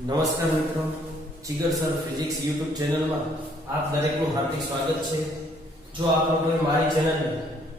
નમસ્કાર મિત્રો, જીગર sir physics YouTube ચેનલમાં આપ દરેકનું હાર્દિક સ્વાગત છે. જો આપ લોકોએ મારી ચેનલને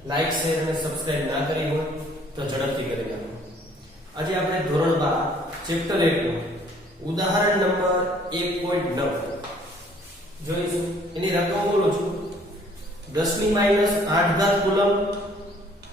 લાઈક, શેર અને સબસ્ક્રાઇબ ના કરી હોય તો ઝડપથી કરી નાખો. આજે આપણે ધોરણ 12 ચેપ્ટર 8 નું ઉદાહરણ નંબર 1.9 જોઈશું. એની રકમ બોલું છું 10⁻8 કુલમ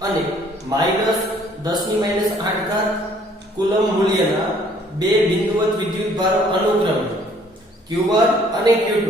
અને -10⁻8 કુલમ મૂલ્યના બે બિંદુવત વિદ્યુતભારો અનુક્રમે Q1 અને Q2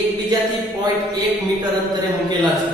એકબીજાથી 0.1 મીટર અંતરે મૂકેલા છે.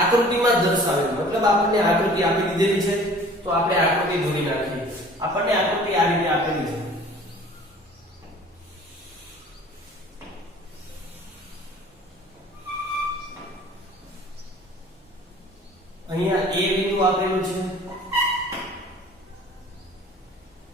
આકૃતિમાં દર્શાવેલ મતલબ આપણને આકૃતિ આપી દીધેલી છે તો આપણે આકૃતિ દોરી નાખીએ. આપણને આકૃતિ આ રીતે આપેલી છે. અહીંયા A બિંદુ આપેલું છે,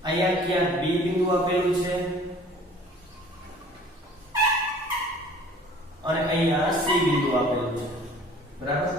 અહીંયા ક્યાં B બિંદુ આપેલું છે અને અહીંયા C બિંદુ આપેલું છે. બરાબર.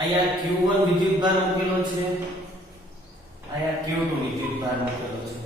અહીંયા Q1 વિદ્યુતભાર મૂકેલો છે, અહીંયા Q2 વિદ્યુતભાર મૂકેલો છે.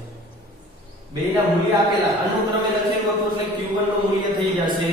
બેના મૂલ્ય આપેલા અનુક્રમે લખેલું હતું એટલે Q1 નું મૂલ્ય થઈ જશે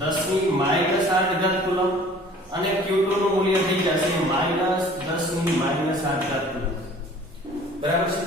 10⁻8 કુલમ અને Q2 નું મૂલ્ય થઈ જશે -10⁻8 કુલમ. બરાબર છે.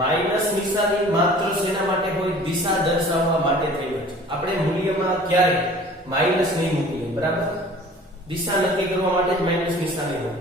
માઈનસ નિશાની માત્ર શેના માટે હોય? દિશા દર્શાવવા માટે થઈ હોય. આપણે મૂલ્યમાં ક્યારે માઈનસ નહીં મૂકીએ. બરાબર. દિશા નક્કી કરવા માટે જ માઈનસ નિશાની હોય.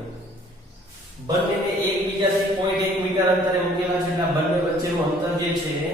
બંનેને એકબીજાથી 0.1 મીટર અંતરે મૂકેલા છે એટલે બંને વચ્ચેનું અંતર જે છે એ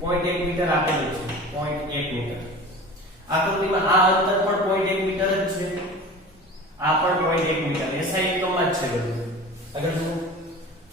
0.1 મીટર આપેલું છે. 0.1 મીટર. આકૃતિમાં આ અંતર પણ 0.1 મીટર જ છે, આ પણ 0.1 મીટર. એસઆઈ એકમમાં જ છે બધું. આગળ જુઓ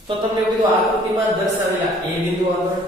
તો તમને એવું કીધું આકૃતિમાં દર્શાવેલા A બિંદુ આગળ,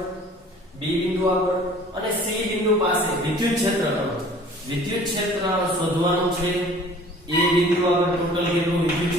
B બિંદુ આગળ અને C બિંદુ પાસે વિદ્યુત ક્ષેત્ર શોધવાનું છે. A બિંદુ આગળ ટોટલ કેટલું વિદ્યુત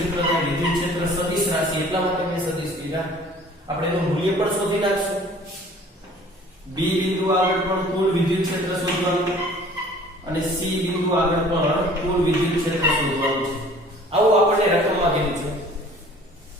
ક્ષેત્ર સદિશ રાશિ એટલા માટે મેં સદિશ લીધા. આપણે એનું મૂલ્ય પણ શોધી નાખશું. B બિંદુ આગળ પણ કુલ વિદ્યુત ક્ષેત્ર શોધવાનું અને C બિંદુ આગળ પણ કુલ વિદ્યુત ક્ષેત્ર શોધવાનું છે. આવું આપણને રકમમાં કીધું છે.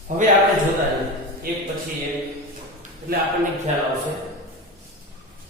હવે આપણે જોતા જઈએ એક પછી એક એટલે આપણને ખ્યાલ આવશે.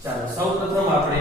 ચાલો સૌપ્રથમ આપણે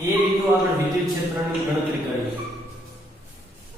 A બિંદુ આગળ વિદ્યુત ક્ષેત્રની ગણતરી કરીએ.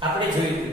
આપણે જોયું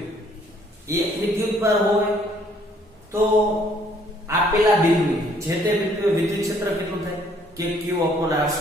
એક વિદ્યુતભાર હોય તો આપેલા બિંદુ જે તે બિંદુએ વિદ્યુત ક્ષેત્ર કેટલું થાય કે Q/R².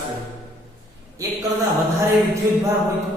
એક કરતા વધારે વિદ્યુતભાર હોય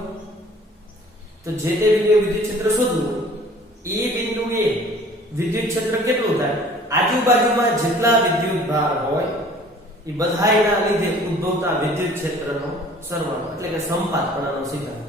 તો જે તે બિંદુએ વિદ્યુત ક્ષેત્ર શોધવું. એ બિંદુએ વિદ્યુત ક્ષેત્ર કેટલું થાય? આજુબાજુમાં જેટલા વિદ્યુતભાર હોય એ બધાયના લીધે ઉદ્ભવતા વિદ્યુત ક્ષેત્રનો સરવાળો એટલે કે સંપાતપણાનો સિદ્ધાંત.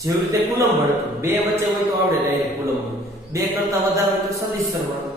જેવી રીતે કુલમ બળ બે વચ્ચે હોય તો આવડે ડાયરેક્ટ કુલમ. બે કરતા વધારે હોય તો સદિશ સરવાળો.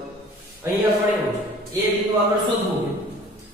અહીંયા પણ એવું છે. એ બિંદુ આગળ શોધવું હોય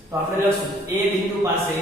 તો આપણે લખશું એ બિંદુ પાસે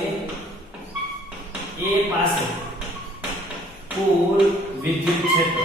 કુલ વિદ્યુત ક્ષેત્ર.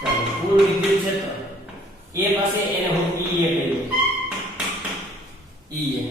ચાલો કુલ વિદ્યુત ક્ષેત્ર એ પાસે એને હું EA કહી દઉં. EA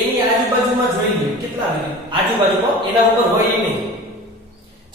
એની આજુબાજુમાં જોઈ લો કેટલા આજુબાજુમાં એના ઉપર હોય નહીં.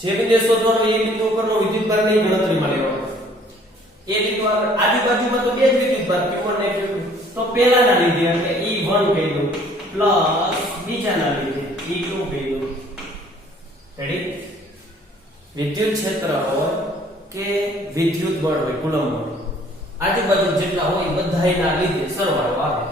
જે બિંદુ શોધવાનો એ બિંદુ ઉપરનો વિદ્યુતભારની ગણતરીમાં લેવાનો. એ બિંદુ આજુબાજુમાં તો બે જ વિદ્યુતભાર Q1 અને Q2 તો પહેલાના લીધે એટલે E1 કહી દઉં પ્લસ બીજાના લીધે E2 કહી દઉં. રેડી? વિદ્યુત ક્ષેત્ર હોય કે વિદ્યુત બળ હોય કુલમ બળ આજુબાજુ જેટલા હોય બધાયના લીધે સરવાળો આવે.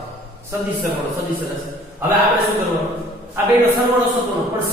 સદિશ સરવાળો સદિશ રાશિ. હવે આપણે શું કરવાનું? આ બેનો સરવાળો શોધવાનો પણ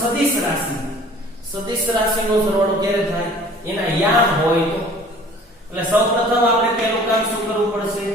સદિશ રાશિનો સરવાળો ક્યારે થાય? એના યામ હોય તો. એટલે સૌપ્રથમ આપણે પહેલું કામ શું કરવું પડશે?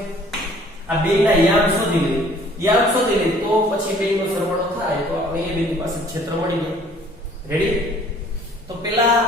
આ બેના યામ શોધી લઈએ. યામ શોધી લઈએ તો પછી બેનો સરવાળો થાય તો આપણે એ બિંદુ પાસે ક્ષેત્ર મળી જાય. રેડી? તો પેલા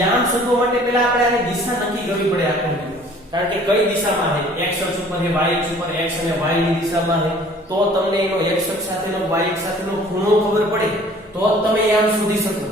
યામ શોધવા માટે પેલા આપણે આની દિશા નક્કી કરવી પડે આકૃતિ. કારણ કે કઈ દિશામાં છે? x અક્ષ ઉપર છે, y અક્ષ ઉપર x અને y ની દિશામાં છે. તો તમને એનો x અક્ષ સાથેનો y અક્ષ સાથેનો ખૂણો ખબર પડે તો તમે યામ શોધી શકો.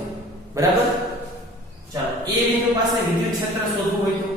બરાબર? ચાલો એ બિંદુ પાસે વિદ્યુત ક્ષેત્ર શોધવું હોય તો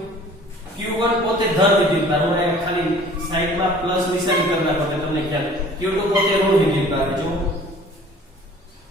Q1 પોતે ધન વિદ્યુતભાર. હું અહીંયા ખાલી સાઈડમાં પ્લસ નિશાની કરી નાખો એટલે તમને ખ્યાલ. Q2 પોતે ઋણ વિદ્યુતભાર. જો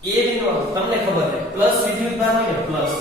એ બિંદુ તમને ખબર છે પ્લસ વિદ્યુતભાર હોય ને પ્લસ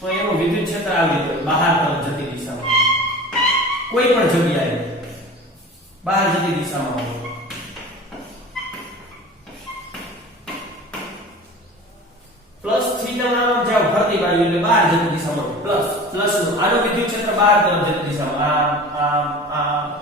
તો એનું વિદ્યુત ક્ષેત્ર આવી જાય બહાર તરફ જતી દિશામાં. કોઈ પણ જગ્યાએ બહાર જતી દિશામાં હોય પ્લસ થીટામાં જાવ ફરતી બાજુ એટલે બહાર જતી દિશામાં પ્લસ આનો વિદ્યુત ક્ષેત્ર બહાર તરફ જતી દિશામાં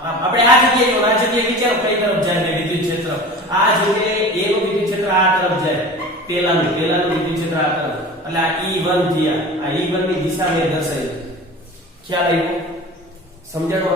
આપણે આ જગ્યાએ વિચારો કઈ તરફ જાય છે વિદ્યુત ક્ષેત્ર આ જગ્યાએ A નું વિદ્યુત ક્ષેત્ર આ તરફ જાય પેલાનું વિદ્યુત ક્ષેત્ર આ તરફ એટલે આ E1 થયા આ E1 ની દિશા મેં દર્શાવી ખ્યાલ આવ્યો સમજાણો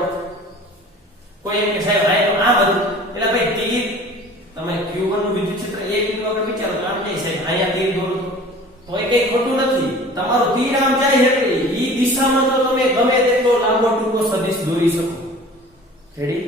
કોઈ એમ કે સાહેબ આ બધું એટલે ભાઈ તીર તમે Q1 નું વિદ્યુત ક્ષેત્ર એ બિંદુ આપણે વિચારો તો આમ નહીં સાહેબ અહીંયા તીર દોરો તો એ કઈ ખોટું નથી તમારું તીર આમ જાય એટલે ઈ દિશામાં તો તમે ગમે તેટલો લાંબો ટૂંકો સદિશ દોરી શકો રેડી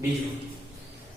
બીજું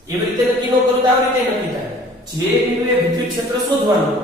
એવી રીતે નક્કી ન કરું તો આવી રીતે નક્કી થાય જે બિંદુએ વિદ્યુત ક્ષેત્ર શોધવાનું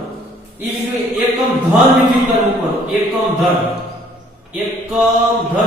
ઈ બિંદુએ એકમ ધન વિદ્યુત બળ મૂકવાનો એકમ ધન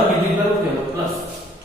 વિદ્યુત બળ મૂકવાનો પ્લસ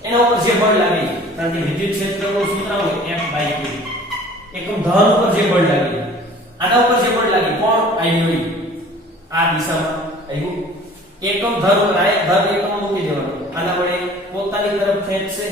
એના ઉપર જે બળ લાગે કારણ કે વિદ્યુત ક્ષેત્રનું સૂત્ર હોય F/Q એકમ ધન ઉપર જે બળ લાગે આના ઉપર જે બળ લાગે કોણ આઈ આ દિશામાં આવ્યું એકમ ધન ઉપર આ ધન એકમ મૂકી દેવાનું આના વડે પોતાની તરફ ખેંચશે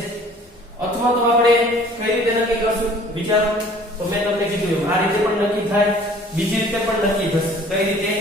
અથવા તો આપણે કઈ રીતે નક્કી કરશું વિચારો તો મેં તમને કીધું આ રીતે પણ નક્કી થાય બીજી રીતે પણ નક્કી થશે કઈ રીતે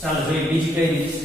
ચાલો જોઈએ બીજી કઈ રીતે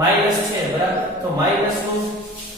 માઈનસ છે બરાબર તો માઈનસ નું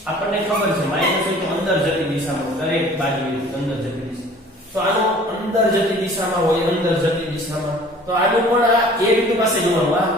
આપણને ખબર છે માઈનસ હોય તો અંદર જતી દિશામાં દરેક બાજુ અંદર જતી દિશા તો આનો અંદર જતી દિશામાં હોય અંદર જતી દિશામાં તો આનું પણ આ A બિંદુ પાસે જોવાનું આ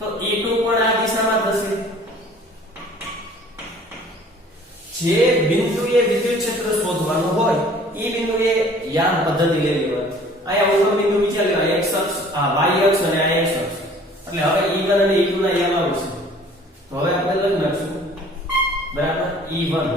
તો A2 પણ આ દિશામાં થશે જે બિંદુએ વિદ્યુત ક્ષેત્ર શોધવાનું હોય એ બિંદુએ યામ પદ્ધતિ લેવી હોય અહીંયા ઉગમ બિંદુ વિચારી લો x અક્ષ આ y અક્ષ અને આ x અક્ષ એટલે હવે E1 અને E2 ના યામ આવશે તો હવે આપણે લખી નાખશું બરાબર E1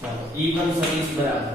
ચાલો E1 સદિશ બરાબર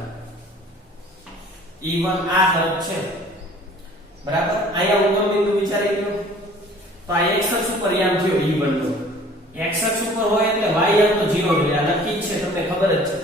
E1 આ તરફ છે બરાબર અહીંયા ઉગમ બિંદુ વિચારી લો તો આ x અક્ષ ઉપર યામ થયો E1 નો x અક્ષ ઉપર હોય એટલે y યામ તો 0 હોય આ નક્કી જ છે તમને ખબર જ છે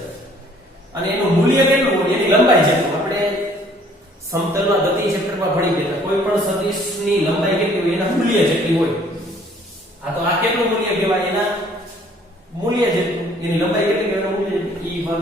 અને એનું મૂલ્ય કેટલું હોય એની લંબાઈ જેટલું આપણે સમતલમાં ગતિ ચેપ્ટરમાં ભણી ગયા કોઈ પણ સદિશની લંબાઈ કેટલી હોય એના મૂલ્ય જેટલી હોય આ તો આ કેટલું મૂલ્ય કહેવાય એના મૂલ્ય જેટલું એની લંબાઈ કેટલી હોય એનું મૂલ્ય E1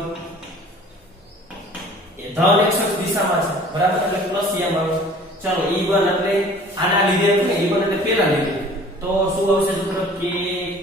એ ધન x અક્ષ દિશામાં છે બરાબર એટલે પ્લસ યામ આવે ચાલો E1 એટલે આના લીધે એટલે E1 એટલે પેલા લીધે તો શું આવશે સૂત્ર k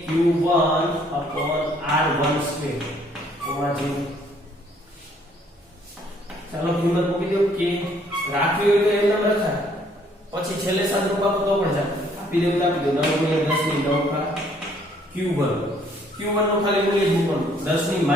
q1 r1/2 ચાલો કિંમત મૂકી દો કે રાખવી હોય તો એમ નામ રખાય પછી છેલ્લે સાદુરૂપ આપો તો પણ ચાલે આપી દો 9 × 10 ની 9 ઘાત q1 નું ખાલી મૂલ્ય જ મૂકવાનું 10 ની -8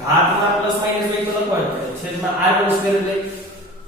ઘાતમાં પ્લસ માઈનસ હોય તો લખવાનું છેદમાં r1/2 એટલે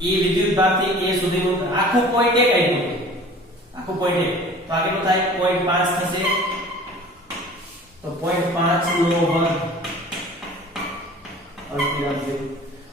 એ વિદ્યુત ભાગથી a સુધીનું આખું પોઈન્ટ 1 આપ્યું આખું પોઈન્ટ 1 તો આ કેટલું થાય 0.5 થશે તો 0.5 નો વર્ગ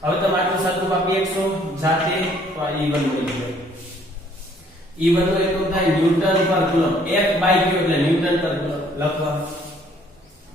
હવે તમે આટલું સાદુરૂપ આપી એકસો જાતે તો આ E1 મળી જાય E1 નો એકમ થાય ન્યૂટન પર કુલમ F/Q એટલે ન્યૂટન પર કુલમ લખવા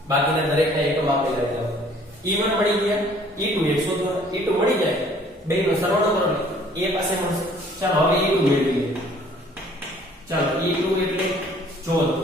બાકીના દરેકના એકમ આપેલા છે E1 મળી ગયા E2 100 તો E2 મળી જાય બેનો સરવાળો કરો a પાસે મળશે ચાલો હવે E2 મેળવીએ ચાલો E2 એટલે 14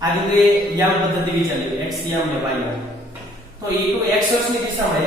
આ રીતે યામ પદ્ધતિ વિચારીએ x યામ ને y યામ તો E2 x અક્ષની દિશામાં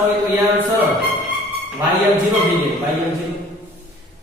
હોય તો યામ સરળ y યામ 0 થઈ જાય y યામ 0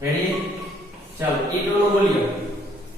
રેડી ચાલો E2 નું મૂલ્ય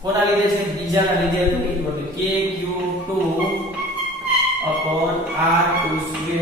કોના લીધે છે બીજાના લીધે હતું E2 એટલે k q2 r2/2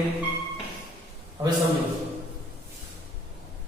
હવે સમજો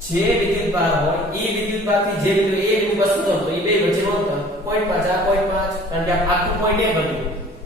જે વિદ્યુત ભાર હોય એ વિદ્યુત ભારથી જે બિંદુ a બિંદુ પર શોધો તો એ બે વચ્ચેનો અંતર 0.5 આ 0.5 કારણ કે આખું પોઈન્ટ 1 હતું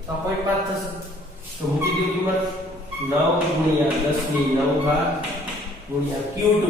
તો 0.5 થશે તો મૂકી દો કિંમત 9 × 10 ની 9 ઘાત ગુણ્યા q2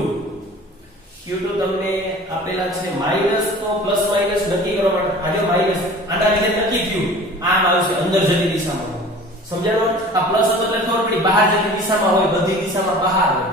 તમને આપેલા છે માઈનસ તો પ્લસ માઈનસ નક્કી કરવા માટે આજે માઈનસ આના લીધે નક્કી થયું આમ આવશે અંદર જતી દિશામાં સમજાણો આ પ્લસ હતો એટલે ખબર પડી બહાર જતી દિશામાં હોય બધી દિશામાં બહાર હોય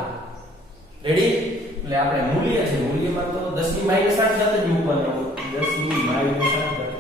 રેડી એટલે આપણે મૂલ્ય છે મૂલ્યમાં તો 10 ની -8 જાતે જ મૂકવાનું 10 ની -8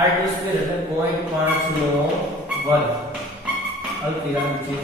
r2/2 એટલે 0.5 નો વર્ગ અલ્ટિરામ છે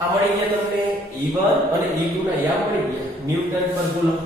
આ મળી ગયા તમને E1 અને E2 ના યામ મળી ગયા ન્યૂટન પર કુલમ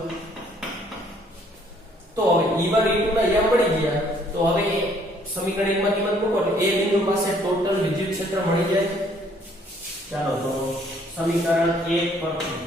તો હવે E1 E2 ના યામ મળી ગયા તો હવે સમીકરણ 1 માં કિંમત મૂકો એટલે એ બિંદુ પાસે ટોટલ વિદ્યુત ક્ષેત્ર મળી જાય. ચાલો તો સમીકરણ 1 પરથી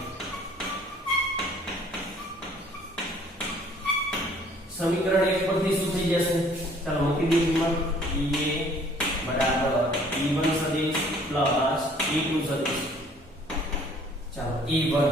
સમીકરણ 1 પરથી શું થઈ જશે? ચાલો મૂકી દઈએ કિંમત. EA બરાબર E1 સદિશ પ્લસ E2 સદિશ. ચાલો E1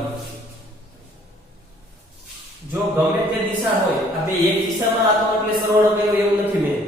જો ગમે તે દિશા હોય, આ બે એક દિશામાં આતો એટલે સરવાળો કર્યો એવું નથી. મેં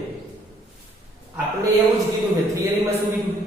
આપણે એવું જ કીધું કે થિયરીમાં શું કીધું?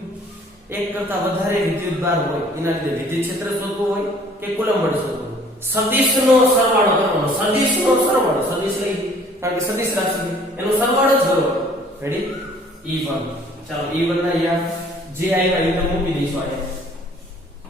એક કરતા વધારે વિદ્યુતભાર હોય એના લીધે વિદ્યુત ક્ષેત્ર શોધવું હોય કે કુલંબ બળ શોધવું, સદિશનો સરવાળો કરવાનો. સદિશનો સરવાળો, સદિશ લઈ કારણ કે સદિશ રાશિ એનો સરવાળો જ કરો. રેડી? E1. ચાલો E1 ના યાર જે આવ્યા એ તો મૂકી દઈશું અહીંયા.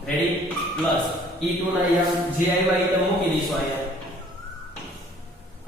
રેડી? પ્લસ E2 ના યાર જે આવ્યા એ તો મૂકી દઈશું અહીંયા.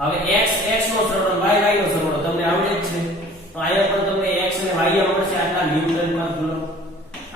હવે x x નો સરવાળો y y નો સરવાળો તમને આવડે જ છે, તો અહીંયા પણ તમને x અને y મળશે આટલા ન્યૂટન પર કુલમ.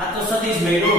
આ તો સદિશ મેળવો.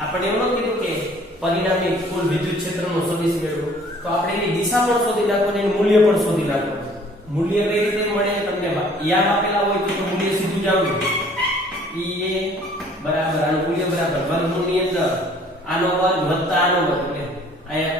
આપણે એવું ન કીધું કે પરિણામી કુલ વિદ્યુત ક્ષેત્રનો સદિશ મેળવો, તો આપણે એની દિશા પણ શોધી નાખવાની અને મૂલ્ય પણ શોધી નાખવાનું. મૂલ્ય કઈ રીતે મળે તમને યાદ આપેલા હોય તો મૂલ્ય સીધું જ આવડે. EA બરાબર આનું મૂલ્ય બરાબર વર્ગમૂળની અંદર આનો વર્ગ વત્તા આનો વર્ગ, એટલે અહીંયા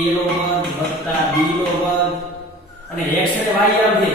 A નો વર્ગ વત્તા B નો વર્ગ અને x અને y આમ છે.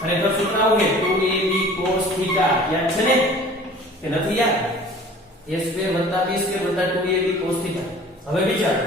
ખરેખર સૂત્ર આવું છે 2ab cos θ. યાદ છે ને કે નથી યાદ? a² + b² + 2ab cos θ. હવે વિચારો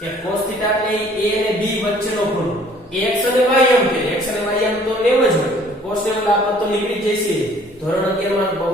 કે cos θ એટલે a અને b વચ્ચેનો ખૂણો. x અને y આમ છે, x અને y આમ તો લેવ જ હોય. cos ને આપણે તો નીકળી જશે. ધોરણ 11 માં બહુ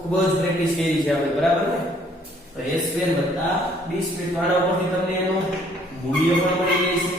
ખૂબ જ પ્રેક્ટિસ કરી છે આપણે, બરાબર ને? તો a² + b² તો આના ઉપરથી તમને એનું મૂલ્ય પણ મળી જશે.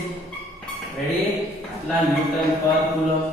રેડી? આટલા ન્યૂટન પર કુલમ.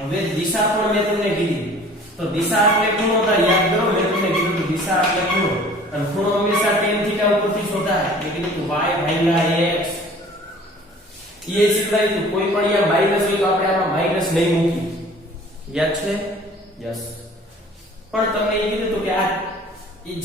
હવે દિશા પણ મેં તમને કીધી, તો દિશા એટલે ખૂણો થાય. યાદ કરો મેં તમને કીધું દિશા એટલે ખૂણો, અને ખૂણો હંમેશા tan θ ઉપરથી શોધાય. એટલે કીધું y x. એ શીખવાયું કોઈ પણ યા માઈનસ હોય તો આપણે આમાં માઈનસ નહીં મૂકી. યાદ છે? યસ. પણ તમને એ કીધું કે આ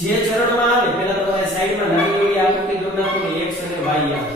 જે ચરણમાં આવે પહેલા તમારે સાઈડમાં નાની એવી આકૃતિ દોરી નાખો કે x અને y આવે.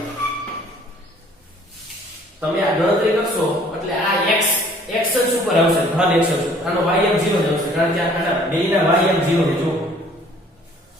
તમે આ ગણતરી કરશો એટલે આ x x અક્ષ ઉપર આવશે, ધન x અક્ષ. આનો y m 0 જ આવશે કારણ કે આના બેયના y m 0 છે. જો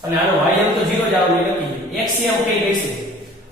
અને આનો y m તો 0 જ આવશે નક્કી. x m કઈ રહેશે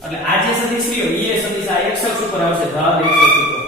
એટલે આ જે સદિશ રહ્યો એ સદિશ આ x અક્ષ ઉપર આવશે, ધન x અક્ષ ઉપર.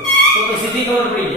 તો સીધી ખબર પડી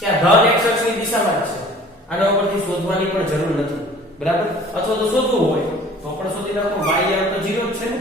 જાય કે આ ધન x અક્ષની દિશામાં છે. આના ઉપરથી શોધવાની પણ જરૂર નથી, બરાબર? અથવા તો શોધવું હોય તો પણ શોધી નાખો. y m તો 0 જ છે ને,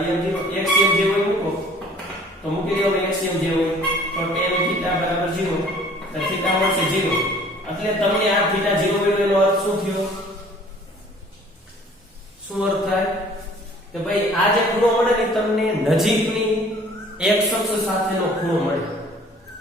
y m 0. x m જે હોય મૂકો તો મૂકી દેવો x m જે હોય તો tan θ બરાબર 0, તો θ મળશે 0. એટલે તમને આ θ 0 મળ્યો એનો અર્થ શું થયો? શું અર્થ થાય કે ભાઈ આ જે ખૂણો મળે ને તમને નજીકની x અક્ષ સાથેનો ખૂણો મળે,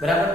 બરાબર?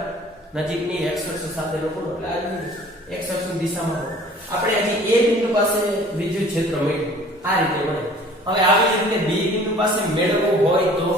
નજીકની x અક્ષ સાથેનો ખૂણો એટલે આ x અક્ષની દિશામાં આપણે હજી a બિંદુ પાસે વિદ્યુત ક્ષેત્ર મેળવ્યું આ રીતે મળે. હવે આવી જ રીતે b બિંદુ પાસે મેળવવું હોય તો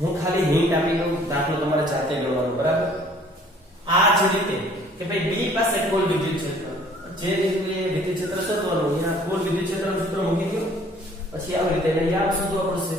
હું ખાલી હિન્ટ આપી દઉં, દાખલો તમારે જાતે ગણવાનો, બરાબર? આ જ રીતે કે ભાઈ b પાસે કુલ વિદ્યુત ક્ષેત્ર, જે રીતે વિદ્યુત ક્ષેત્ર શોધવાનું અહીંયા કુલ વિદ્યુત ક્ષેત્રનું સૂત્ર મૂકી દો. પછી આવી રીતે એને યાદ શોધવા પડશે,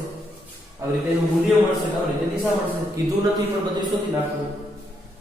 આવી રીતે એનું મૂલ્ય મળશે, આવી રીતે દિશા મળશે. કીધું નથી પણ બધું શોધી નાખવું.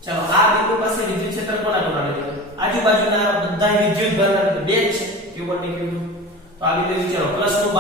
ચાલો આ બિંદુ પાસે વિદ્યુત ક્ષેત્ર કોના કોના છે? આજુબાજુના બધા વિદ્યુત ભારના બે જ છે, q1 ને q2. તો આ રીતે વિચારો પ્લસ નું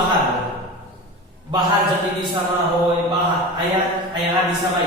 બહાર જતી દિશામાં હોય, બહાર અહીંયા આ દિશામાં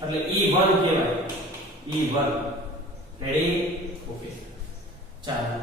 આવી એટલે E1 કહેવાય. E1 ready? ઓકે. ચાલો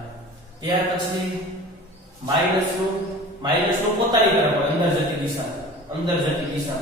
ત્યાર પછી માઈનસ નું પોતાની તરફ અંદર જતી દિશા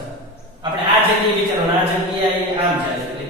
આપણે આ જગ્યાએ વિચારવાનું, આ જગ્યાએ આમ જાય એટલે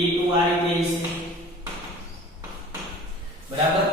E2 આ રીતે છે, બરાબર?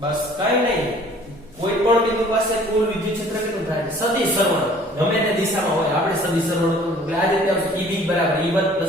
બસ કઈ નહીં. કોઈ પણ બિંદુ પાસે કુલ વિદ્યુત ક્ષેત્ર કેટલું થાય? સદિશ સરવાળો ગમે તે દિશામાં હોય આપણે સદિશ સરવાળો એટલે આ રીતે આવશે EB બરાબર E1 +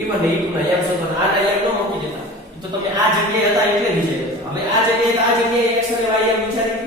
E1 ને E2 ના યામ શોધો. આના યામ ન મૂકી દેતા, તો તમે આ જગ્યાએ હતા એટલે લીધે. હવે આ જગ્યાએ x અને y યામ વિચારી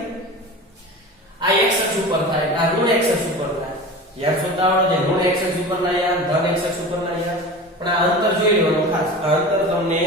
આ x અક્ષ ઉપર થાય, આ ઋણ x અક્ષ ઉપર થાય. યામ શોધતા આવડે છે ઋણ x અક્ષ ઉપરના યામ, ધન x અક્ષ ઉપરના યામ. પણ આ અંતર જોઈ લેવાનું ખાસ. આ અંતર તમને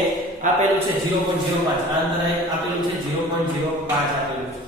આપેલું છે 0.05. આ અંતર આપેલું છે 0.05 આપેલું છે,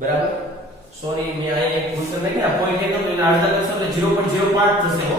બરાબર? સોરી મેં અહીંયા એક ભૂલ કરી નાખી. આ પોઈન્ટ એક હતો એને અડધા કરશો એટલે 0.05 થશે હો.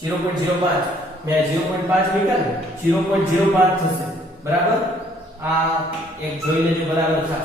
0.05 મેં 0.5 મૂક્યા ને 0.05 થશે બરાબર આ એક જોઈ લેજો બરાબર થશે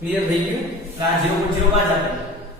ક્લિયર થઈ ગયું આ 0.05 આપે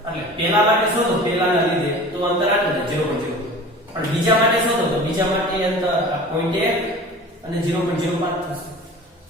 એટલે પહેલા માટે શોધો પહેલાના લીધે તો અંતર આટલું છે 0.0 પણ બીજા માટે શોધો તો બીજા માટે અંતર 0.1 અને 0.05 થશે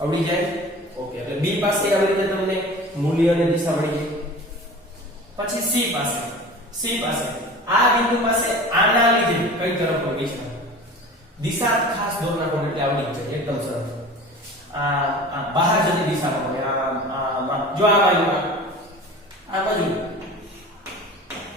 આવડી જાય ઓકે એટલે b પાસે આવી રીતે તમને મૂલ્ય અને દિશા મળી ગઈ પછી c પાસે આ બિંદુ પાસે આના લીધે કઈ તરફ વળી છે દિશા ખાસ દોર નાખો એટલે આવડી જાય એકદમ સરળ આ બહાર જતી દિશામાં હોય આ જો આ બાજુ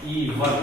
E1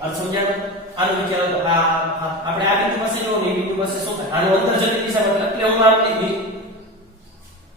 અર્થ સમજાય આનો વિચાર તો આપણે આ બિંદુ પાસે જો ને બિંદુ પાસે શું થાય આનો અંતર જતી દિશામાં એટલે હું આમ લીધી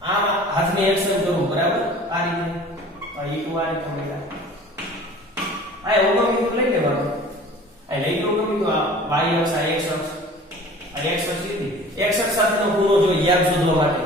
આમ હાથને એક્શન કરું બરાબર આ રીતે E2 આ રીતે મળ્યા આ ઓગમ બિંદુ લઈ લેવાનું આ લઈ લો ઓગમ બિંદુ આ y અક્ષ આ x અક્ષ લીધી x અક્ષ સાથેનો ખૂણો જોઈએ યાદ શોધવા માટે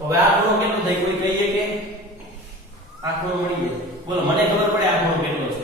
હવે આ ખૂણો કેટલો થાય કોઈ કહીએ કે આ ખૂણો મળી જાય બોલો મને ખબર પડે આ ખૂણો કેટલો છે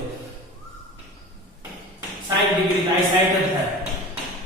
60 ડિગ્રી આ 60 જ થાય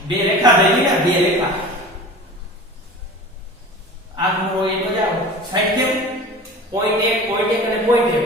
બે રેખા થઈ ગઈ ને બે રેખા આ ખૂણો એ તો જાવ 60 કેમ 0.1 અને 0.1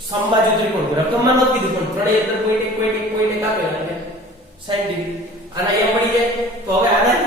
સમબાજુ ત્રિકોણ રકમમાં નથી કીધું પણ ત્રણેય અંદર 0.1 આપેલા એટલે 60 ડિગ્રી આના એ મળી જાય તો હવે આના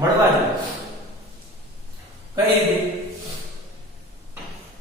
મળવા જોઈએ કઈ રીતે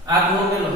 આ ખૂણો કેટલો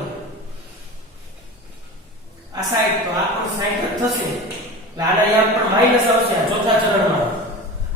આ 60 તો આ પણ 60 જ થશે એટલે આના અહીંયા પણ માઈનસ આવશે આ ચોથા ચરણમાં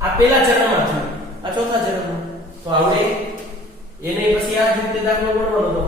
આ પહેલા ચરણમાં છે આ ચોથા ચરણમાં તો આવડે એને પછી આ જ રીતે દાખલો ગણવાનો તો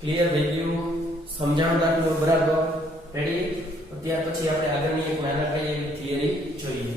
ક્લિયર થઈ ગયું સમજાણ દાખલો બરાબર રેડી ત્યાર પછી આપણે આગળની એક નાનકડી એવી થિયરી જોઈએ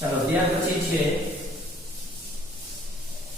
ચાલો ત્યાર પછી છે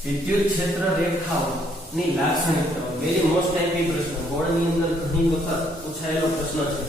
વિદ્યુત ક્ષેત્ર રેખાઓની લાક્ષણિકતાઓ વેરી મોસ્ટ ટાઈપી પ્રશ્ન બોર્ડની અંદર ઘણી વખત પૂછાયેલો પ્રશ્ન છે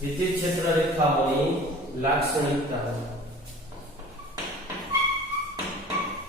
વિદ્યુત ક્ષેત્ર રેખાઓની લાક્ષણિકતાઓ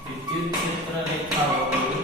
વિદ્યુત ક્ષેત્ર રેખાઓની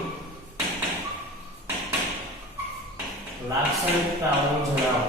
લાક્ષણિકતાઓ જણાવો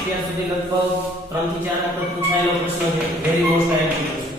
અત્યાર સુધી લગભગ 3 થી 4 વખત પૂછાયેલો પ્રશ્ન છે વેરી મોસ્ટ ટાઈપી પ્રશ્ન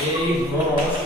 વેરી મોસ્ટ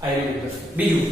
આઈડી પ્રશ્ન બીજું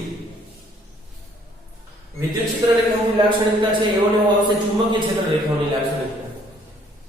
વિદ્યુત ક્ષેત્ર રેખાઓની લાક્ષણિકતા છે એવો ને એવો આવશે ચુંબકીય ક્ષેત્ર રેખાઓની લાક્ષણિકતા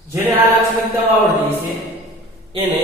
જેને આ લાક્ષણિકતાઓ આવડતી છે એને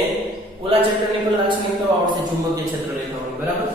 ઓલા ચેપ્ટરની પણ લાક્ષણિકતાઓ આવડશે ચુંબકીય ક્ષેત્ર રેખાઓની બરાબર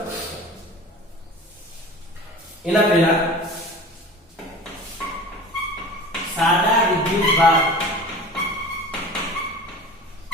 એના પહેલા સાદા વિદ્યુત ભાર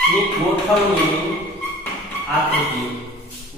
ની ગોઠવણી આકૃતિ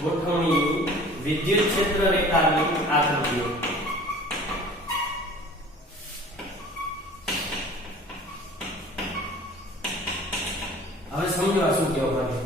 ગોઠવણી વિદ્યુત ક્ષેત્ર રેખાની આકૃતિ હવે સમજો આ શું કહેવા માંગે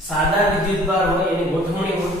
સાદા વિદ્યુત ભાર હોય એની ગોઠવણી હોય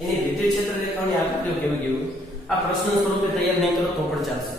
એની વિદ્યુત ક્ષેત્ર રેખાની આકૃતિઓ કેવી કેવી આ પ્રશ્ન સ્વરૂપે તૈયાર નહીં કરો તો પણ ચાલશે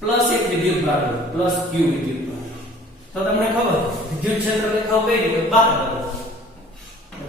પ્લસ એક વિદ્યુત ભાર પ્લસ q વિદ્યુત ભાર તો તમને ખબર વિદ્યુત ક્ષેત્ર રેખાઓ કઈ રીતે બહાર કરો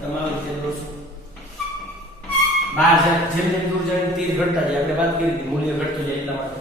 તમારું ક્ષેત્ર છે બહાર જેમ જેમ દૂર જાય તીર ઘટતા જાય આપણે વાત કરી હતી મૂલ્ય ઘટતું જાય એટલા માટે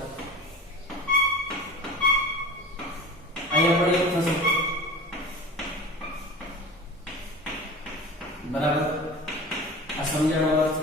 અહીંયા પણ એક થશે બરાબર આ સમજણનો અર્થ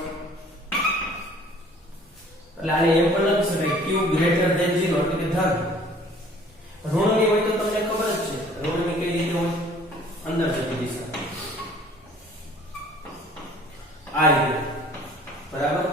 એટલે આને એમ પણ લખી શકાય q ગ્રેટર ધેન 0 એટલે કે ધન ઋણની હોય તો તમને ખબર જ છે ઋણની કઈ રીતે હોય અંદર જતી દિશા આ રીતે બરાબર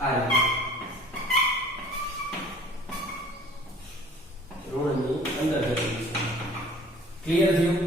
આ રીતે ઋણની અંદર જતી દિશા ક્લિયર થયું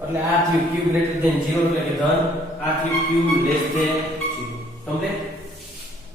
એટલે આ થયું q ગ્રેટર ધેન 0 એટલે કે ધન આ થયું q લેસ ધેન 0 તમને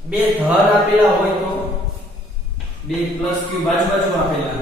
બે ધન આપેલા હોય તો બે પ્લસ q બાજુ બાજુ આપેલા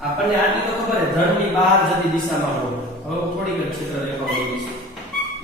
આપણને આટલી તો ખબર છે ધન ની બહાર જતી દિશામાં હોય હવે થોડીક ક્ષેત્ર રેખા હોય છે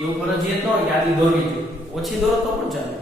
એવું ફરજિયાત ન હોય કે આટલી દોરવી જોઈએ ઓછી દોરો તો પણ ચાલે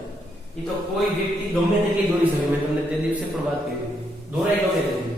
એ તો કોઈ વ્યક્તિ ગમે તેટલી દોરી શકે મેં તમને તે દિવસે પણ વાત કરી દોરાય ગમે તેટલી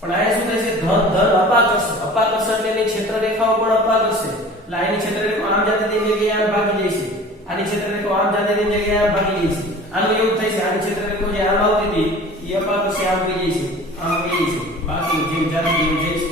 પણ આ શું થાય છે ધન અપાકર્ષ અપાકર્ષ એટલે એની ક્ષેત્ર રેખાઓ પણ અપાકર્ષ છે એટલે આની ક્ષેત્ર રેખા આમ જાતે તેની જગ્યાએ આમ ભાગી જાય છે આની ક્ષેત્ર રેખા આમ જાતે તેની જગ્યાએ આમ ભાગી જાય છે આનું એવું થાય છે આની ક્ષેત્ર રેખા જે આમ આવતી હતી એ અપાકર્ષ આમ થઈ જાય છે આમ થઈ જાય છે બાકી જેમ જાતે તેમ જાય છે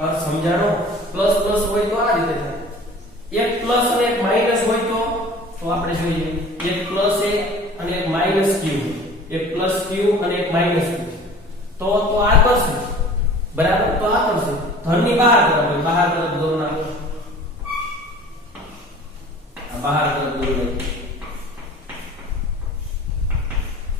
આ સમજાણો પ્લસ પ્લસ હોય તો આ રીતે થાય એક પ્લસ અને એક માઈનસ હોય તો આપણે જોઈએ એક પ્લસ a અને એક માઈનસ q એક પ્લસ q અને એક માઈનસ q તો આ કરશે બરાબર તો આ કરશે ધનની બહાર તરફ દોર નાખો આ બહાર તરફ દોર નાખો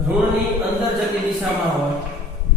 ઋણની અંદર જતી દિશામાં હોય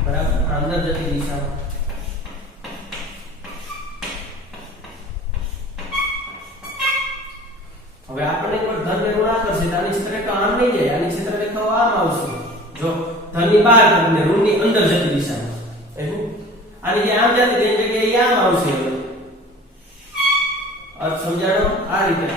બરાબર અંદર જતી દિશામાં હવે આપણે કોઈ ધન ને ઋણ કરશે તો આની ક્ષેત્ર રેખા આમ નહીં જાય આની ક્ષેત્ર રેખાઓ આમ આવશે જો ધનની બહાર અને ઋણની અંદર જતી દિશામાં એવું આની જે આમ જતી તેની જગ્યાએ આમ આવશે હવે અર્થ સમજાણો આ રીતે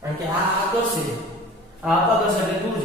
કારણ કે આ કરશે આ અપાકર્ષ એટલે દૂર છે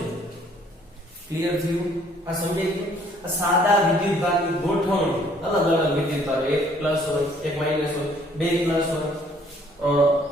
ક્લિયર થયું આ સમજાઈ ગયું આ સાદા વિદ્યુત ભારની ગોઠવણી અલગ અલગ વિદ્યુત ભાર એક પ્લસ હોય એક માઈનસ હોય બે પ્લસ હોય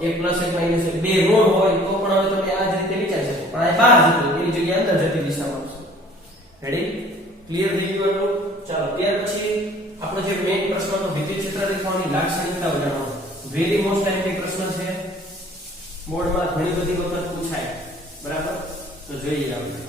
એક પ્લસ એક માઈનસ બે ઋણ હોય તો પણ હવે તમે આ જ રીતે વિચારી શકો પણ આ બહાર જતું એની જગ્યાએ અંદર જતી દિશામાં આવશે રેડી ક્લિયર થઈ ગયું ચાલો ત્યાર પછી આપણો જે મેઈન પ્રશ્ન હતો વિદ્યુત ક્ષેત્ર રેખાઓની લાક્ષણિકતાઓ જાણો વેરી મોસ્ટ ટાઈમ પ્રશ્ન છે બોર્ડમાં ઘણી બધી વખત પૂછાય બરાબર તો જોઈએ આપણે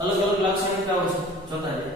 અલગ અલગ લાક્ષણિકતાઓ છે જોતા જઈએ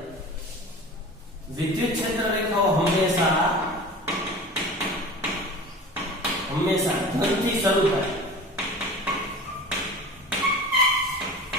વિદ્યુત ક્ષેત્ર રેખાઓ હંમેશા ધનથી શરૂ થાય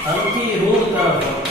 ધનથી ઋણ તરફ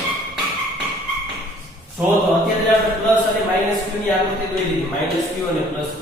તો અત્યારે આપણે પ્લસ અને માઈનસ q ની આકૃતિ દોરી દીધી માઈનસ q અને પ્લસ q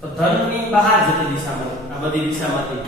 તો ધનની બહાર જતી દિશામાં આ બધી દિશામાંથી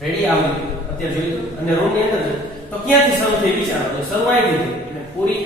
રેડી આવી અત્યારે જોયું અને ઋણની અંદર તો ક્યાંથી શરૂ થઈ વિચારો તો શરૂ આવી ગઈ એટલે પૂરી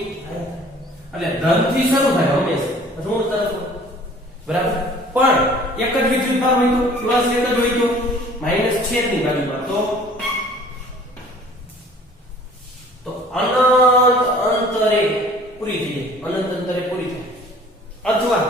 એટલે ધનથી શરૂ થાય હંમેશા ઋણ તરફ બરાબર પણ એક જ વિદ્યુત ભાર હોય તો પ્લસ એક જ હોય તો માઈનસ છેદની બાજુમાં તો અનંત અંતરે પૂરી થઈ જાય અનંત અંતરે પૂરી થાય અથવા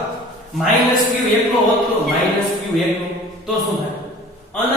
માઈનસ q એકલો હોત તો માઈનસ q એકલો તો શું થાય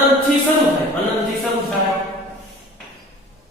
અનંતથી શરૂ થાય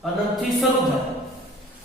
અનંતથી શરૂ થાય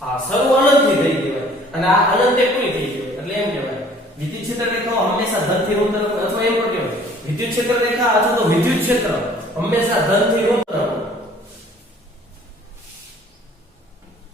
આ શરૂ અનંતથી થઈ કહેવાય અને આ અનંતે પૂરી થઈ ગઈ એટલે એમ કહેવાય વિદ્યુત ક્ષેત્ર રેખાઓ હંમેશા ધનથી ઋણ તરફ અથવા એમ પણ કહેવાય વિદ્યુત ક્ષેત્ર રેખા અથવા તો વિદ્યુત ક્ષેત્ર હંમેશા ધનથી ઋણ તરફ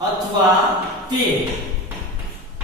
અથવા તે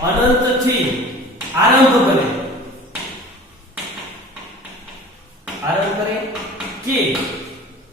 અનંતથી આરંભ કરે કે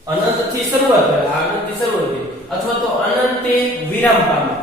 અનંતથી શરૂઆત કરે અનંતથી શરૂઆત કરે અથવા તો અનંતે વિરામ પામે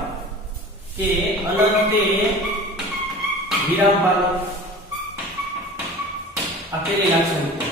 કે અનંતે વિરામ પામે આ પેલી લાક્ષણિકતા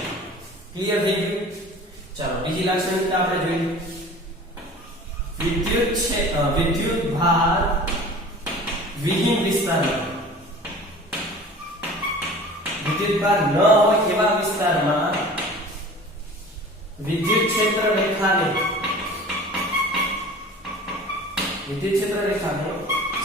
ક્લિયર થઈ ગયું ચાલો બીજી લાક્ષણિકતા આપણે જોઈએ વિદ્યુત ભાર વિહીન વિસ્તારમાં વિદ્યુત ભાર ન હોય એવા વિસ્તારમાં વિદ્યુત ક્ષેત્ર રેખાને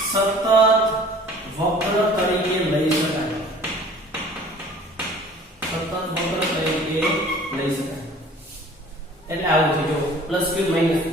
સતત વક્ર તરીકે લઈ શકાય એટલે આવું છે જો પ્લસ q માઈનસ q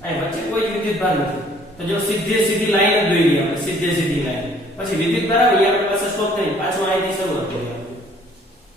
અહીં વચ્ચે કોઈ વિદ્યુત ભાર નથી તો જો સીધી લાઈન જ દોરી આપણે સીધી લાઈન પછી વિદ્યુત ભાર આવે આપણે પાસે સ્ટોપ કરી પાછું અહીંથી શરૂઆત કરીએ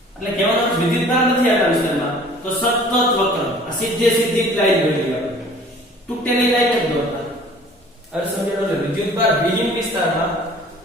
એટલે કહેવાનો વિદ્યુત ભાર નથી આ વિસ્તારમાં તો સતત વક્ર આ સીધી લાઈન દોરી આપણે તૂટેલી લાઈન જ દોરતા અર્થ સમજાણો છે વિદ્યુત ભાર વિહીન વિસ્તારમાં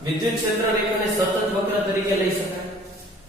વિદ્યુત ક્ષેત્ર રેખાને સતત વક્ર તરીકે લઈ શકાય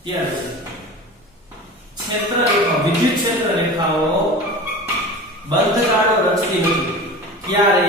ત્યાર પછી ક્ષેત્ર રેખા વિદ્યુત ક્ષેત્ર રેખાઓ બંધ ગાળો રચતી નથી ક્યારે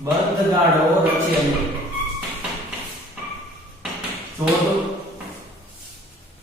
બંધ ગાળો રચે નહીં જોડો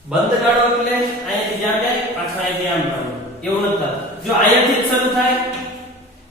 બંધ ગાળો એટલે અહીંથી જ્યાં જાય પાછા અહીંથી આમ જવાનું એવું નથી થતું જો અહીંયાથી જ શરૂ થાય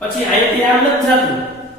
પછી અહીંથી આમ નથી થતું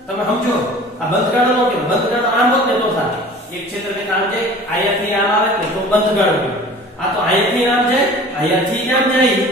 તમે સમજો આ બંધ ગાળો નો કે બંધ ગાળો આમ હોત ને તો થાય એક ક્ષેત્ર રેખા આમ જાય અહીંયાથી આમ આવે ને તો બંધ ગાળો કહેવાય. આ તો અહીંયાથી આમ જાય અહીંયાથી આમ જાય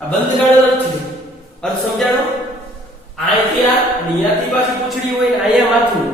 આ બંધ ગાળો નથી. અર્થ સમજાણો? અહીંયાથી આ અને અહીંયાથી પાછી પૂંછડી હોય ને અહીંયા માથું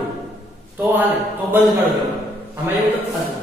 તો હાલે તો બંધ ગાળો કહેવાય. આમાં એવું નથી થતું.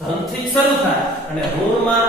ધનથી શરૂ થાય અને ઋણમાં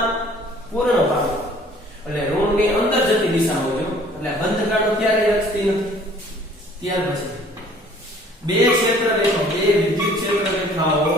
પૂર્ણ પામે એટલે ઋણની અંદર જતી દિશામાં હોય એટલે બંધ ગાળો ક્યારે રચતી નથી. ત્યાર પછી બે ક્ષેત્ર રેખા બે વિદ્યુત ક્ષેત્ર રેખાઓ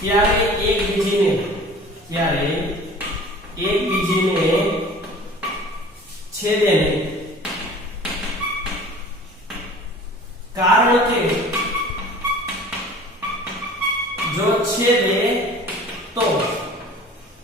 ત્યારે એકબીજીને છેદે નહીં. કારણ કે જો છેદે તો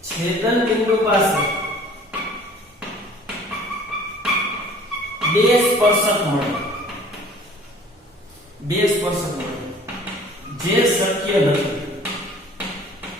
છેદન બિંદુ પાસે બે સ્પર્શક મળે જે શક્ય નથી.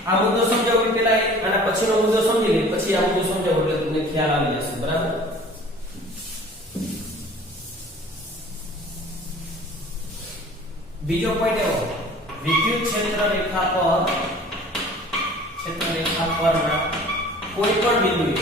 આ મુદ્દો સમજાવું પેલા આના પછીનો મુદ્દો સમજી લે પછી આ મુદ્દો સમજાવું એટલે તમને ખ્યાલ આવી જશે. બરાબર? બીજો પોઈન્ટ એવો વિદ્યુત ક્ષેત્ર રેખા પરના કોઈ પણ બિંદુએ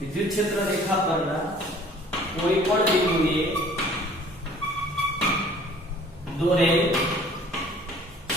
વિદ્યુત ક્ષેત્ર રેખા પરના કોઈ પણ બિંદુએ દોરેલ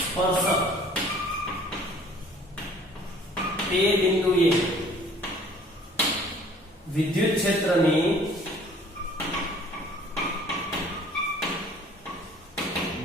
સ્પર્શક તે બિંદુએ વિદ્યુત ક્ષેત્રની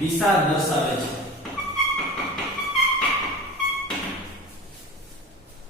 દિશા દર્શાવે છે.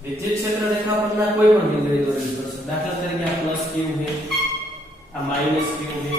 વિદ્યુત ક્ષેત્ર રેખા પરના કોઈ પણ બિંદુએ દોરેલ સ્પર્શક દાખલા તરીકે આ પ્લસ ક્યુ છે આ માઈનસ ક્યુ છે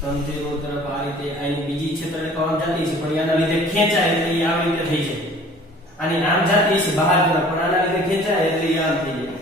તંત્રીનો તરફ આ રીતે અહીં બીજી ક્ષેત્ર રેખા આમ જાતી છે પણ આના લીધે ખેંચાય એટલે એ આવી રીતે થઈ જાય. આની આમ જાતી છે બહાર તરફ પણ આના લીધે ખેંચાય એટલે એ આમ થઈ જાય.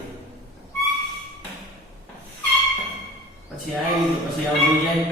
પછી આ રીતે પછી આમ થઈ જાય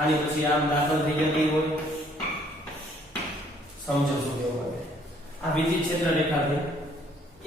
આની પછી આમ દાખલ થઈ જતી હોય. સમજો છો કેવું માટે આ વિદ્યુત ક્ષેત્ર રેખા છે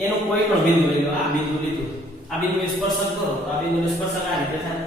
એનું કોઈ પણ બિંદુ લઈ લો. આ બિંદુ લીધું આ બિંદુએ સ્પર્શક કરો તો આ બિંદુને સ્પર્શક આ રીતે થાય.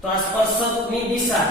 તો આ સ્પર્શકની દિશા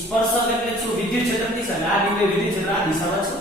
સ્પર્શક એટલે શું? વિદ્યુત ક્ષેત્ર દિશા. આ બિંદુએ વિદ્યુત ક્ષેત્ર આ દિશામાં છે.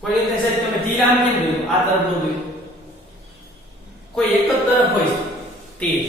કોઈ રીતે સાહેબ તમે તીર આમ કેમ દોર્યું? આ તરફ દોર્યું. કોઈ એક જ તરફ હોય તીર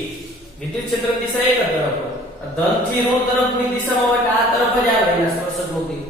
વિદ્યુત ક્ષેત્ર દિશા એક જ તરફ હોય. ધન થી ઋણ તરફની દિશામાં હોય એટલે આ તરફ જ આવે એના સ્પર્શકનું તીર.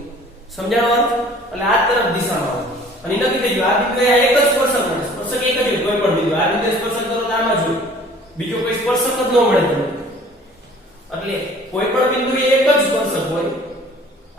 સમજાણો અર્થ? એટલે આ તરફ દિશામાં હોય અને નક્કી થઈ ગયું આ બિંદુએ આ એક જ સ્પર્શક મળે. સ્પર્શક એક જ હોય કોઈ પણ બિંદુ. આ બિંદુએ સ્પર્શક કરો તો આમાં જ હોય બીજો કોઈ સ્પર્શક જ ન મળે તમને. એટલે કોઈ પણ બિંદુએ એક જ સ્પર્શક હોય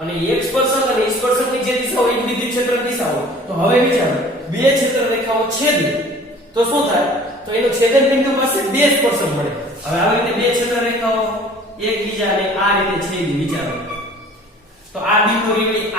અને એક સ્પર્શક અને સ્પર્શકની જે દિશા હોય એ વિદ્યુત ક્ષેત્ર દિશા હોય. તો હવે વિચારો બે ક્ષેત્ર રેખાઓ છેદે તો શું થાય? તો એનો છેદન બિંદુ પાસે બે સ્પર્શક મળે. હવે આવી રીતે બે ક્ષેત્ર રેખાઓ એકબીજાને આ રીતે છેદી. વિચારો તો આ બિંદુ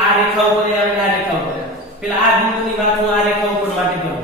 આ રેખા ઉપર આવે આ રેખા ઉપર પેલા આ બિંદુની વાત હું આ રેખા ઉપર માટે કરું.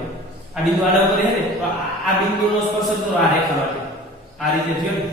આ બિંદુ આના ઉપર હે ને તો આ બિંદુનો સ્પર્શક તો આ રેખા માટે આ રીતે થયો ને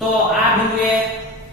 તો આ બિંદુએ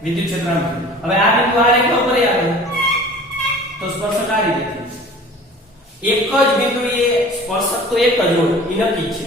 વિદ્યુત ક્ષેત્ર આમ થયું. હવે આ બિંદુ આ રેખા ઉપર આવે તો સ્પર્શક આ રીતે થયું. એક જ બિંદુએ સ્પર્શક તો એક જ હોય એ નક્કી છે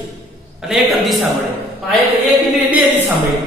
એટલે એક જ દિશા મળે. પણ આ એક બિંદુએ બે દિશા મળી.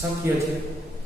શક્ય છે?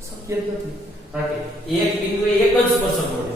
શક્ય નથી. કારણ કે એક બિંદુએ એક જ સ્પર્શક મળે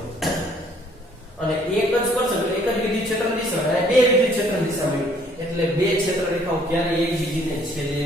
અને એક જ સ્પર્શક એક જ વિદ્યુત ક્ષેત્ર દિશા અને બે વિદ્યુત ક્ષેત્ર દિશા મળી એટલે બે ક્ષેત્ર રેખાઓ ક્યારેય એકબીજીને છેદે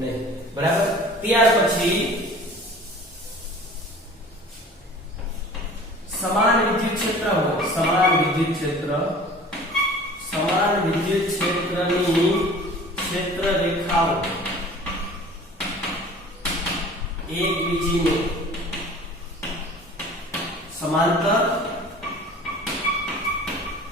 નહીં. બરાબર? ત્યાર પછી સમાન વિદ્યુત ક્ષેત્ર હોય સમાન વિદ્યુત ક્ષેત્રની ક્ષેત્ર રેખાઓ એકબીજીને સમાંતર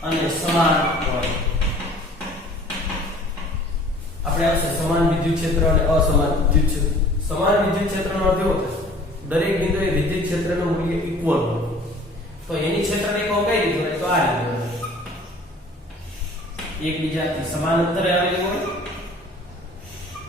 અને સમાન હોય. આપણે આવશે સમાન વિદ્યુત ક્ષેત્ર અને અસમાન વિદ્યુત ક્ષેત્ર. સમાન વિદ્યુત ક્ષેત્રનો અર્થ એવો થાય દરેક બિંદુએ વિદ્યુત ક્ષેત્રનું મૂલ્ય ઇક્વલ હોય. તો એની ક્ષેત્ર રેખાઓ કઈ રીતે હોય? તો આ રીતે હોય. એકબીજાથી સમાન અંતરે આવેલી હોય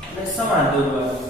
અને સમાન દૂરવાળી.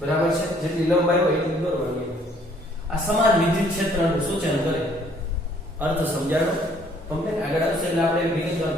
બરાબર છે? જેટલી લંબાઈ હોય એટલી દોરવાની. આ સમાન વિદ્યુત ક્ષેત્રનું સૂચન કરે. અર્થ સમજાણો તમને આગળ આવશે એટલે આપણે વિગતવાર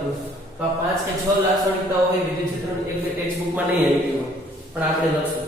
તો આ 5 કે 6 લાક્ષણિકતાઓ હોય વિદ્યુત ક્ષેત્રની એક બે ટેક્સ્ટ બુકમાં નહીં આવી હોય પણ આપણે લખશું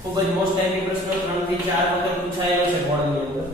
ખૂબ જ મોસ્ટ ટાઈમની પ્રશ્ન 3 થી 4 વખત પૂછાયેલો છે બોર્ડની અંદર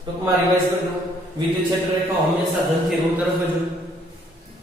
ટૂંકમાં રિવાઇઝ કરી દો વિદ્યુત ક્ષેત્ર રેખા હંમેશા ધનથી ઋણ તરફ જ હોય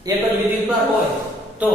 એક જ વિદ્યુતભાર હોય તો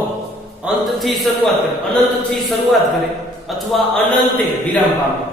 અંતથી શરૂઆત કરે અનંતથી શરૂઆત કરે અથવા અનંતે વિરામ પામે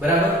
બરાબર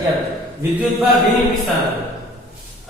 યાર વિદ્યુતભાર વિનિમય વિસ્તાર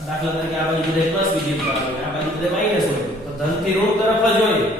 દાખલા તરીકે આ બાજુ બધે પ્લસ વિદ્યુતભાર હોય આ બાજુ બધે માઈનસ હોય તો ધનથી ઋણ તરફ જ હોય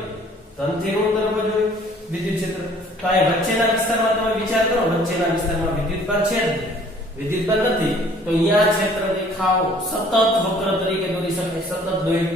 ધનથી ઋણ તરફ જ હોય વિદ્યુત ક્ષેત્ર તો આ વચ્ચેના વિસ્તારમાં તમે વિચાર કરો વચ્ચેના વિસ્તારમાં વિદ્યુતભાર છે જ વિદ્યુતભાર નથી તો અહીંયા ક્ષેત્ર રેખાઓ સતત વક્ર તરીકે દોરી શકે સતત દોરી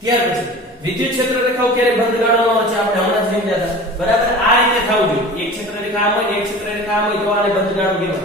ત્યાર પછી વિદ્યુત ક્ષેત્ર રેખાઓ ક્યારે બંધ ગાળો ન વચ્ચે આપણે હમણાં જ સમજ્યા હતા બરાબર આ રીતે થવું જોઈએ એક ક્ષેત્ર રેખા આમ હોય એક ક્ષેત્ર રેખા આમ હોય તો આને બંધ ગાળો કહેવાય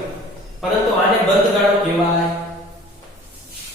પરંતુ આને બંધ ગાળો કહેવાય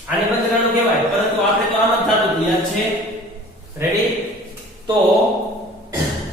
આને બંધ ગાળો કહેવાય પરંતુ આપણે તો આમ જ થતું યાદ છે રેડી તો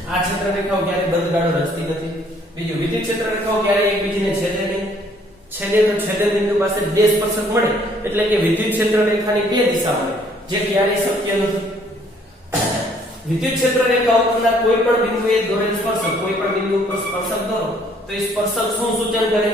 આ ક્ષેત્ર રેખાઓ ક્યારે બંધ ગાળો રચતી નથી બીજું વિદ્યુત ક્ષેત્ર રેખાઓ ક્યારે એકબીજાને છેદે નહીં છેદે તો છેદન બિંદુ પાસે બે સ્પર્શક મળે એટલે કે વિદ્યુત ક્ષેત્ર રેખાની બે દિશા મળે જે ક્યારેય શક્ય નથી વિદ્યુત ક્ષેત્ર રેખા ઉપરના કોઈ પણ બિંદુએ દોરેલ સ્પર્શક કોઈ પણ બિંદુ ઉપર સ્પર્શક દોરો તો એ સ્પર્શક શું સૂચન કરે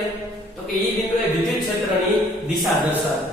તો કે એ બિંદુએ વિદ્યુત ક્ષેત્રની દિશા દર્શાવે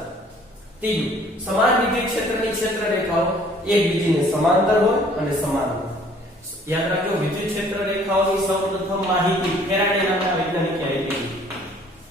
ત્રીજું સમાન વિદ્યુત ક્ષેત્રની ક્ષેત્ર રેખાઓ એકબીજાને સમાંતર હોય અને સમાન હોય યાદ રાખજો વિદ્યુત ક્ષેત્ર રેખાઓની સૌપ્રથમ માહિતી ફેરાડે નામના વૈજ્ઞાનિકે આપી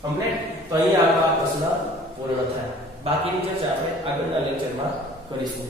કમ્પ્લીટ તો અહીંયા આ પ્રશ્ન પૂર્ણ થાય બાકીની ચર્ચા આપણે આગળના લેક્ચરમાં કરીશું